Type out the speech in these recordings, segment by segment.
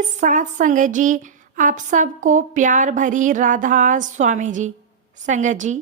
के साथ संगत जी, आप सबको प्यार भरी राधा स्वामी जी। संगत जी,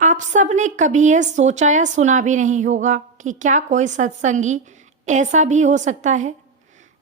आप सब ने कभी यह सोचा या सुना भी नहीं होगा कि क्या कोई सत्संगी ऐसा भी हो सकता है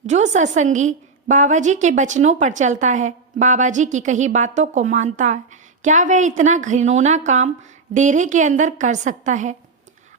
जो सत्संगी बाबा जी के वचनों पर चलता है, बाबा जी की कही बातों को मानता है। क्या वह इतना घिनौना काम डेरे के अंदर कर सकता है?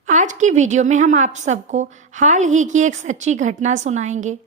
आज की वीडियो में हम आप सबको हाल ही की एक सच्ची घटना सुनाएंगे।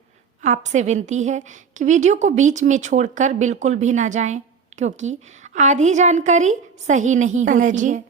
आपसे विनती है कि वीडियो को बीच में छोड़कर बिल्कुल भी ना जाएं, क्योंकि आधी जानकारी सही नहीं होती है।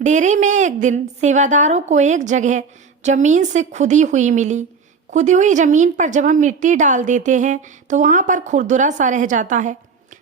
डेरे में एक दिन सेवादारों को एक जगह जमीन से खुदी हुई मिली। खुदी हुई जमीन पर जब हम मिट्टी डाल देते हैं तो वहां पर खुरदुरा सा रह जाता है।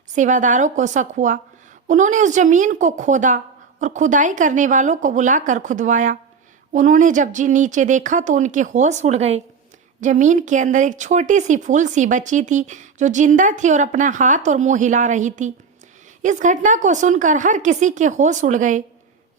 सेवादारों को शक हुआ। उन्होंने उस जमीन को खोदा और खुदाई करने वालों को बुलाकर खुदवाया। उन्होंने जब जी नीचे देखा तो उनके होश उड़ गए। जमीन के अंदर एक छोटी सी फूल सी बच्ची थी जो जिंदा थी और अपना हाथ और मुंह हिला रही थी। इस घटना को सुनकर हर किसी के होश उड़ गए।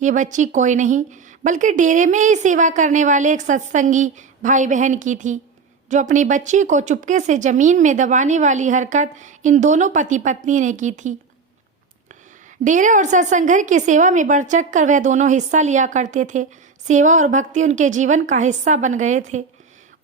ये बच्ची कोई नहीं बल्कि डेरे में ही सेवा करने वाले एक सत्संगी भाई बहन की थी, जो अपनी बच्ची को चुपके से जमीन में दबाने वाली हरकत इन दोनों पति पत्नी ने की थी। डेरे और सत्संग घर की सेवा में बढ़ चढ़ कर वह दोनों हिस्सा लिया करते थे। सेवा और भक्ति उनके जीवन का हिस्सा बन गए थे।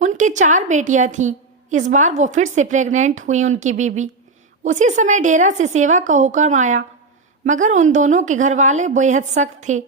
उनकी 4 बेटियां थीं। इस बार वो फिर से प्रेग्नेंट हुई उनकी बीबी। उसी समय डेरा से सेवा का हुक्म आया, मगर उन दोनों के घर वाले बेहद सख्त थे।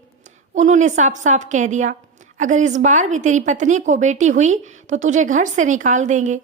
उन्होंने साफ साफ कह दिया, अगर इस बार भी तेरी पत्नी को बेटी हुई तो तुझे घर से निकाल देंगे।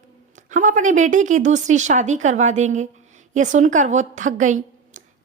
हम अपनी बेटी की दूसरी शादी करवा देंगे। ये सुनकर वो थक गई,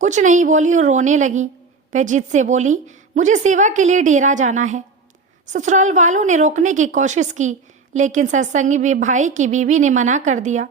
कुछ नहीं बोली और रोने लगी। वह जिद से बोली, मुझे सेवा के लिए डेरा जाना है। ससुराल वालों ने रोकने की कोशिश की, लेकिन सत्संगी भाई की बीवी ने मना कर दिया।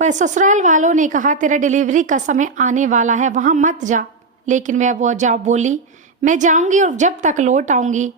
पर ससुराल वालों ने कहा, तेरा डिलीवरी का समय आने वाला है, वहां मत जा। लेकिन वह बोली, मैं जाऊंगी और जब तक लौट आऊंगी।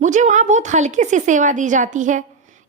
मुझे वहां बहुत हल्की सी सेवा दी जाती है।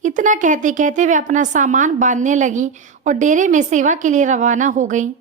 इतना कहते कहते वे अपना सामान बांधने लगी और डेरे में सेवा के लिए रवाना हो गई।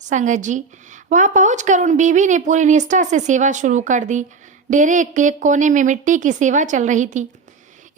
संगत जी, वहां पहुंचकर उन बीवी ने पूरी निष्ठा से सेवा शुरू कर दी। डेरे के एक कोने में मिट्टी की सेवा चल रही थी।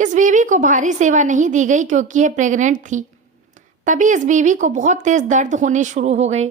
इस बीवी को भारी सेवा नहीं दी गई क्योंकि यह प्रेग्नेंट थी। तभी इस बीवी को बहुत तेज दर्द होने शुरू हो गए।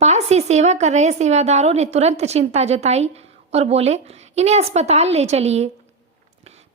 पास ही सेवा कर रहे सेवादारों ने तुरंत चिंता जताई और बोले, इन्हें अस्पताल ले चलिए।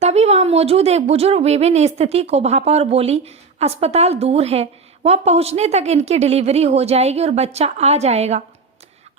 तभी वहां मौजूद एक बुजुर्ग बीवी ने स्थिति को भांपा और बोली, अस्पताल दूर है, वहां पहुंचने तक इनकी डिलीवरी हो जाएगी और बच्चा आ जाएगा।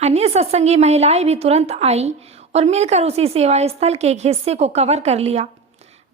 अन्य सत्संगी महिलाएं भी तुरंत आईं और मिलकर उसी सेवा स्थल के एक हिस्से को कवर कर लिया।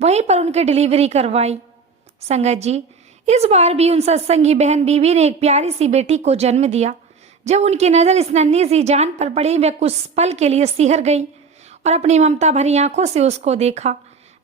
वहीं पर उनकी डिलीवरी करवाई। संगत जी, इस बार भी उन सत्संगी बहन बीवी ने एक प्यारी सी बेटी को जन्म दिया। जब उनकी नजर इस नन्ही सी जान पर पड़ी, वह कुछ पल के लिए सिहर गई और अपनी ममता भरी आंखों से उसको देखा।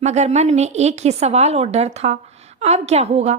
मगर मन में एक ही सवाल और डर था, अब क्या होगा?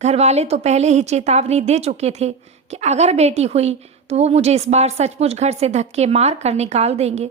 घर वाले तो पहले ही चेतावनी दे चुके थे कि अगर बेटी हुई तो वो मुझे इस बार सचमुच घर से धक्के मार कर निकाल देंगे।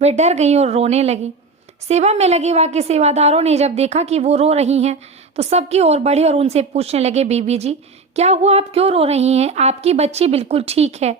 वे डर गई और रोने लगी। सेवा में लगे बाकी सेवादारों ने जब देखा कि वो रो रही हैं तो सबकी ओर बढ़े और उनसे पूछने लगे, बीबी जी क्या हुआ, आप क्यों रो रही हैं? आपकी बच्ची बिल्कुल ठीक है।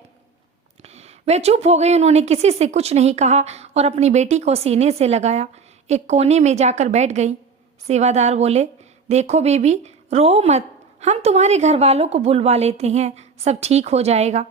वे चुप हो गई। उन्होंने किसी से कुछ नहीं कहा और अपनी बेटी को सीने से लगाया। एक कोने में जाकर बैठ गई। सेवादार बोले, देखो बीबी, रो मत, हम तुम्हारे घर वालों को बुलवा लेते हैं, सब ठीक हो जाएगा।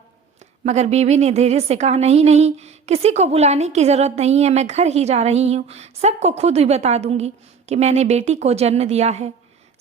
मगर बीवी ने धीरे से कहा, नहीं नहीं, किसी को बुलाने की जरूरत नहीं है, मैं घर ही जा रही हूँ, सबको खुद ही बता दूंगी कि मैंने बेटी को जन्म दिया है।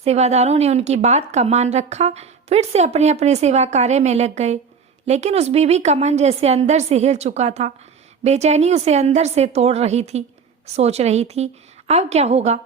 सेवादारों ने उनकी बात का मान रखा, फिर से अपने अपने सेवा कार्य में लग गए। लेकिन उस बीवी का मन जैसे अंदर से हिल चुका था। बेचैनी उसे अंदर से तोड़ रही थी। सोच रही थी, अब क्या होगा?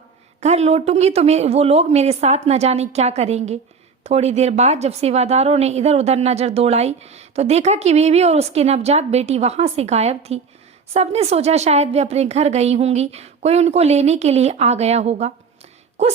घर लौटूंगी तो वो लोग मेरे साथ न जाने क्या करेंगे। थोड़ी देर बाद जब सेवादारों ने इधर उधर नजर दौड़ाई तो देखा कि बीवी और उसकी नवजात बेटी वहां से गायब थी। सबने सोचा शायद वे अपने घर गई होंगी, कोई उनको लेने के लिए आ गया होगा। कुछ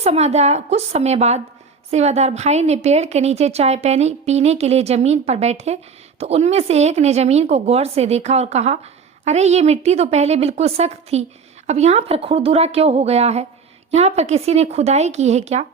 समय बाद सेवादार भाई ने पेड़ के नीचे चाय पीने के लिए जमीन पर बैठे तो उनमें से एक ने जमीन को गौर से देखा और कहा, अरे ये मिट्टी तो पहले बिल्कुल सख्त थी, अब यहाँ पर खुरदुरा क्यों हो गया है? यहाँ पर किसी ने खुदाई की है क्या?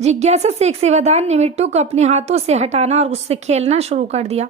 जिज्ञासा से एक सेवादार ने मिट्टी को अपने हाथों से हटाना और उससे खेलना शुरू कर दिया।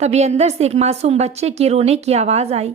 तभी अंदर से एक मासूम बच्चे की रोने की आवाज आई।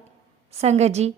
संगत जी,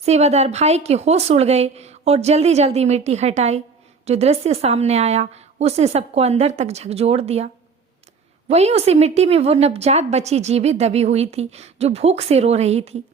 सेवादार भाई के होश उड़ गए और जल्दी जल्दी मिट्टी हटाई। जो दृश्य सामने आया उसने सबको अंदर तक झकझोर दिया। वहीं उसी मिट्टी में वो नवजात बच्ची जीवित दबी हुई थी जो भूख से रो रही थी।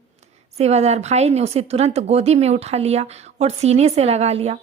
सेवादार भाई ने उसे तुरंत गोदी में उठा लिया और सीने से लगा लिया।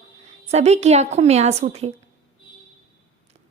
सभी की आंखों में आंसू थे।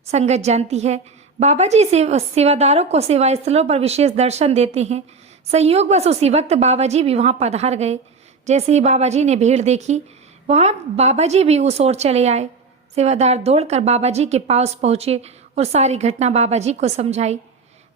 संगत जानती है, बाबा जी सेवादारों को सेवा स्थलों पर विशेष दर्शन देते हैं। संयोग बस उसी वक्त बाबा जी भी वहां पधार गए। जैसे ही बाबा जी ने भीड़ देखी, वहां बाबा जी भी उस ओर चले आए। सेवादार दौड़कर बाबा जी के पास पहुंचे और सारी घटना बाबा जी को समझाई।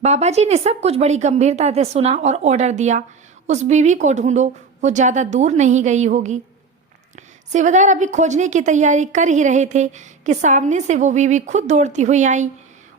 बाबा जी ने सब कुछ बड़ी गंभीरता से सुना और ऑर्डर दिया, उस बीवी को ढूंढो, वो ज्यादा दूर नहीं गई होगी। सेवादार अभी खोजने की तैयारी कर ही रहे थे कि सामने से वो बीवी खुद दौड़ती हुई आई।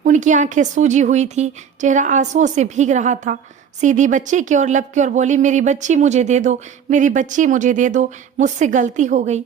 उनकी आंखें सूजी हुई थी, चेहरा आंसुओं से भीग रहा था। सीधी बच्ची की ओर लपकी और बोली, मेरी बच्ची मुझे दे दो, मेरी बच्ची मुझे दे दो, मुझसे गलती हो गई।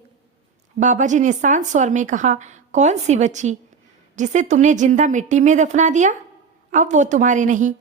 बाबा जी ने शांत स्वर में कहा, कौन सी बच्ची? जिसे तुमने जिंदा मिट्टी में दफना दिया, अब वो तुम्हारी नहीं।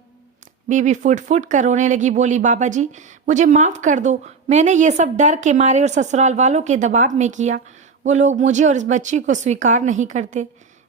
बीबी फूट फूट कर रोने लगी, बोली, बाबा जी मुझे माफ कर दो, मैंने ये सब डर के मारे और ससुराल वालों के दबाव में किया। वो लोग मुझे और इस बच्ची को स्वीकार नहीं करते।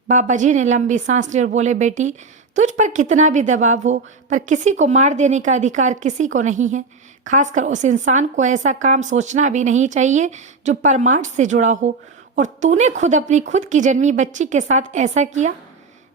बाबा जी ने लंबी सांस ली और बोले, बेटी तुझ पर कितना भी दबाव हो, पर किसी को मार देने का अधिकार किसी को नहीं है। खासकर उस इंसान को ऐसा काम सोचना भी नहीं चाहिए जो परमार्थ से जुड़ा हो, और तूने खुद अपनी खुद की जन्मी बच्ची के साथ ऐसा किया।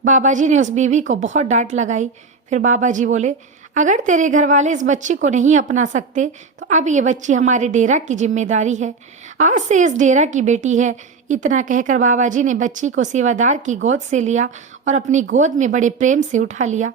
बाबा जी ने उस बीवी को बहुत डांट लगाई। फिर बाबा जी बोले, अगर तेरे घर वाले इस बच्ची को नहीं अपना सकते तो अब ये बच्ची हमारे डेरा की जिम्मेदारी है, आज से इस डेरा की बेटी है। इतना कहकर बाबा जी ने बच्ची को सेवादार की गोद से लिया और अपनी गोद में बड़े प्रेम से उठा लिया।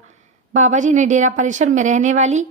बाबा जी ने डेरा परिसर में रहने वाली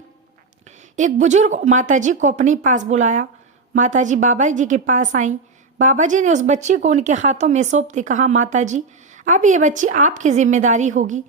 एक बुजुर्ग माताजी को अपने पास बुलाया। माताजी बाबा जी के पास आई। बाबा जी ने उस बच्ची को उनके हाथों में सौंपते कहा, माताजी अब ये बच्ची आपकी जिम्मेदारी होगी।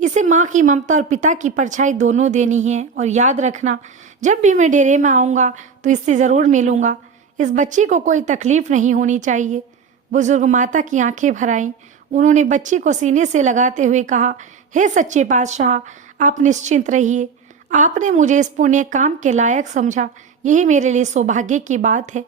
इसे माँ की ममता और पिता की परछाई दोनों देनी है, और याद रखना जब भी मैं डेरे में आऊँगा तो इससे ज़रूर मिलूँगा। इस बच्ची को कोई तकलीफ नहीं होनी चाहिए। बुजुर्ग माता की आंखें भर आईं। उन्होंने बच्ची को सीने से लगाते हुए कहा, हे सच्चे पातशाह, आप निश्चिंत रहिए। आपने मुझे इस पुण्य काम के लायक समझा, यही मेरे लिए सौभाग्य की बात है।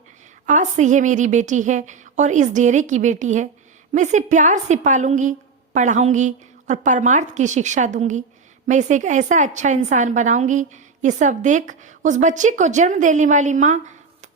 आज से यह मेरी बेटी है और इस डेरे की बेटी है। मैं इसे प्यार से पालूंगी, पढ़ाऊंगी और परमार्थ की शिक्षा दूंगी। मैं इसे एक ऐसा अच्छा इंसान बनाऊंगी। ये सब देख उस बच्ची को जन्म देने वाली माँ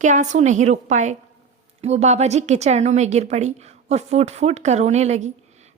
के आंसू नहीं रुक पाए। वो बाबा जी के चरणों में गिर पड़ी और फूट फूट कर रोने लगी।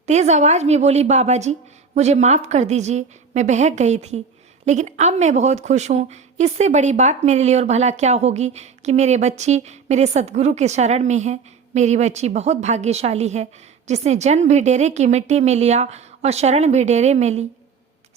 तेज आवाज में बोली, बाबा जी मुझे माफ कर दीजिए, मैं बहक गई थी, लेकिन अब मैं बहुत खुश हूँ। इससे बड़ी बात मेरे लिए और भला क्या होगी कि मेरे बच्ची मेरे सतगुरु के शरण में है। मेरी बच्ची बहुत भाग्यशाली है, जिसने जन्म भी डेरे की मिट्टी में लिया और शरण भी डेरे में ली।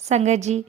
संगत जी,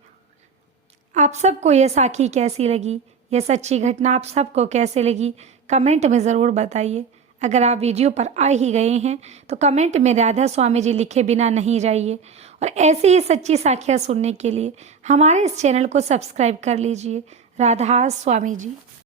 आप सबको यह साखी कैसी लगी, यह सच्ची घटना आप सबको कैसे लगी, कमेंट में ज़रूर बताइए। अगर आप वीडियो पर आ ही गए हैं तो कमेंट में राधा स्वामी जी लिखे बिना नहीं जाइए, और ऐसी ही सच्ची साखियाँ सुनने के लिए हमारे इस चैनल को सब्सक्राइब कर लीजिए। राधा स्वामी जी।